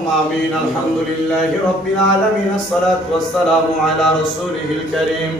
اللهم آمين. الحمد لله رب العالمين، الصلاة والسلام على رسوله الكريم.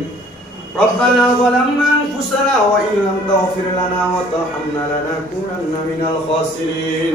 ربنا ظلمنا أنفسنا وإن لم تغفر لنا وترحمنا لنكونن من الخاسرين.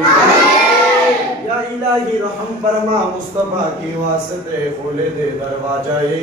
या इलाही रहम फरमा मुस्तफा की वास्ते खोले दे दरवाजाए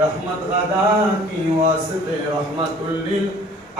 रहमत अदा की वास्ते रहमतुल लिल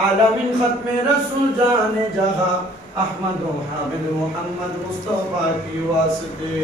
आलमीन खत्मे रसूल जाने जहां अहमद हामिद मोहम्मद मुस्तफा की वास्ते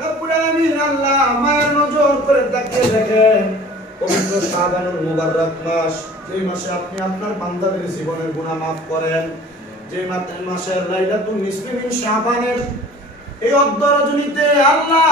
रब्बुल आलमीन अल्लाह मायर नजर করে তাকিয়ে দেখেন পবিত্র শাবানুল মুবাররক মাস, যেই মাসে আপনি আপনার বান্দাদের জীবনের গুনাহ maaf করেন, যে মাসের লাইলাতুল নিসফি মিন শাবানের এই অর্ধ রজনীতে আল্লাহ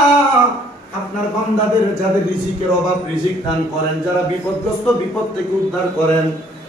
আপনার বান্দাদের যাদের রিজিকের অভাব রিজিক দান করেন, যারা বিপদগ্রস্ত বিপদ থেকে উদ্ধার করেন,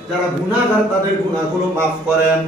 যারা গুনাহগার তাদের গুনাহগুলো maaf করেন।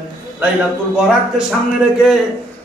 লাইলাতুল বরাতকে সামনে রেখে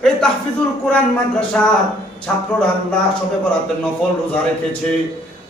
এই তাহফিজুল কোরআন মাদ্রাসার ছাত্ররা আল্লাহ শবে বরাতের নফল রোজা রেখেছে।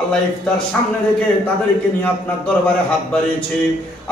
আল্লাহ ইফতার সামনে রেখে তাদেরকে নিয়ে আপনার দরবারে হাত বাড়িয়েছে।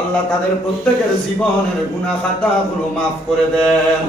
আল্লাহ তাদের প্রত্যেকের জীবনের গুনাহ খাতাগুলো maaf করে দেন।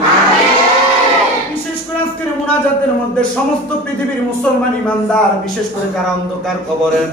বিশেষ করে আজকের মুনাজাতের মধ্যে সমস্ত পৃথিবীর মুসলমান ইমানদার, বিশেষ করে যারা অন্ধকার কবরে,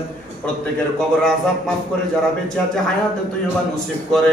প্রত্যেকের কবর আযাব maaf করে, যারা বেঁচে আছে হায়াতে তৈয়বা নসিব করে,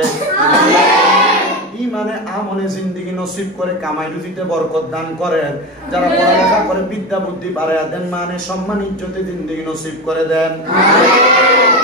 ইমানে আমলে জিন্দেগি নসিব করে, কামাই রুজিতে বরকত দান করেন, যারা পড়ালেখা করে বিদ্যা বুদ্ধি বাড়ায়া দেন, মানে সম্মান ইজ্জতে জিন্দেগি নসিব করে দেন।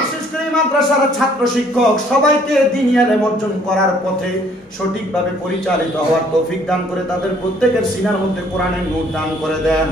বিশেষ করে মাদ্রাসার ছাত্র শিক্ষক সবাইকে দ্বীনি ইলম অর্জন করার পথে সঠিকভাবে পরিচালিত হওয়ার তৌফিক দান করে, তাদের প্রত্যেকের সিনার মধ্যে কোরআনের নূর দান করে দেন।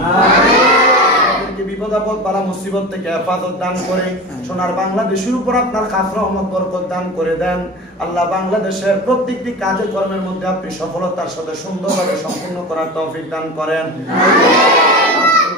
বিপদ আপদ বালা মুসিবত থেকে হেফাজত দান করে সোনার বাংলাদেশের উপর আপনার খাস রহমত বরকত দান করে দেন। আল্লাহ বাংলাদেশের প্রত্যেকটি কাজে কর্মের মধ্যে আপনি সফলতার সাথে সুন্দরভাবে সম্পূর্ণ করার তৌফিক দান করেন।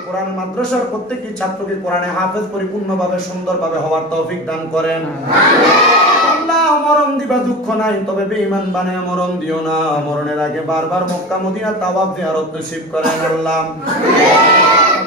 কোরআন মাদ্রাসার প্রত্যেকটি ছাত্রকে কোরআনে হাফেজ পরিপূর্ণভাবে সুন্দরভাবে হওয়ার তৌফিক দান করেন। আল্লাহ মরণ দিবা দুঃখ নাই, তবে বেঈমান বানায় মরণ দিও না। মরণের আগে বারবার মক্কা মদিনা তাওয়াফ জিয়ারত নসিব করেন আল্লাহ।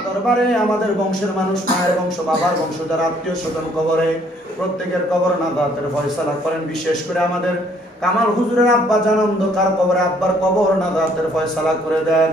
দরবারে আমাদের বংশের মানুষ, মায়ের বংশ, বাবার বংশ, যারা আত্মীয় স্বজন কবরে, প্রত্যেকের কবর নাজাতের ফয়সালা করেন। বিশেষ করে আমাদের কামাল হুজুরের আব্বা জান অন্ধকার কবরে, আব্বার কবর নাজাতের ফয়সালা করে দেন।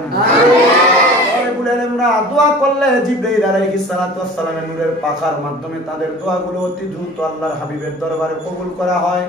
আমরা দোয়া করলে জিবরাইল আলাইহিস সালাতু ওয়াস সালামের নূরের পাখার মাধ্যমে তাদের দোয়াগুলো অতি দ্রুত আল্লাহর হাবিবের দরবারে কবুল করা হয়।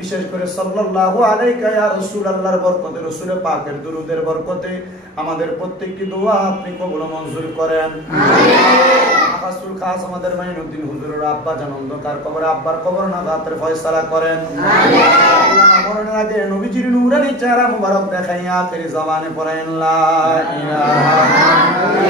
বিশেষ করে সাল্লাল্লাহু আলাইকা ইয়া রাসূলুল্লাহর বরকতে, রাসূল পাকের দুরূদের বরকতে আমাদের প্রত্যেকটি দোয়া আপনি কবুল ও মঞ্জুর করেন। আকাশুল খাস আমাদের মাইনুদ্দিন হুজুরের আব্বা জান অন্ধকার কবরে, আব্বার কবর নাজাতের ফয়সালা করেন। আল্লাহ মরণের আগে নবীজির নূরানি চেহারা মুবারক দেখাইয়া আখিরি জবানে পড়েন লা ইলাহা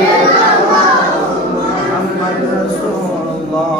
ইল্লাল্লাহ মুহাম্মাদুর রাসূলুল্লাহ।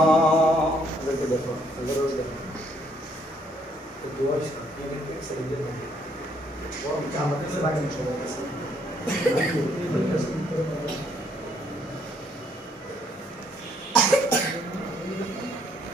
Dua ini sedikit lagi. Wah, camatnya sebanyak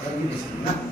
lagi di sini.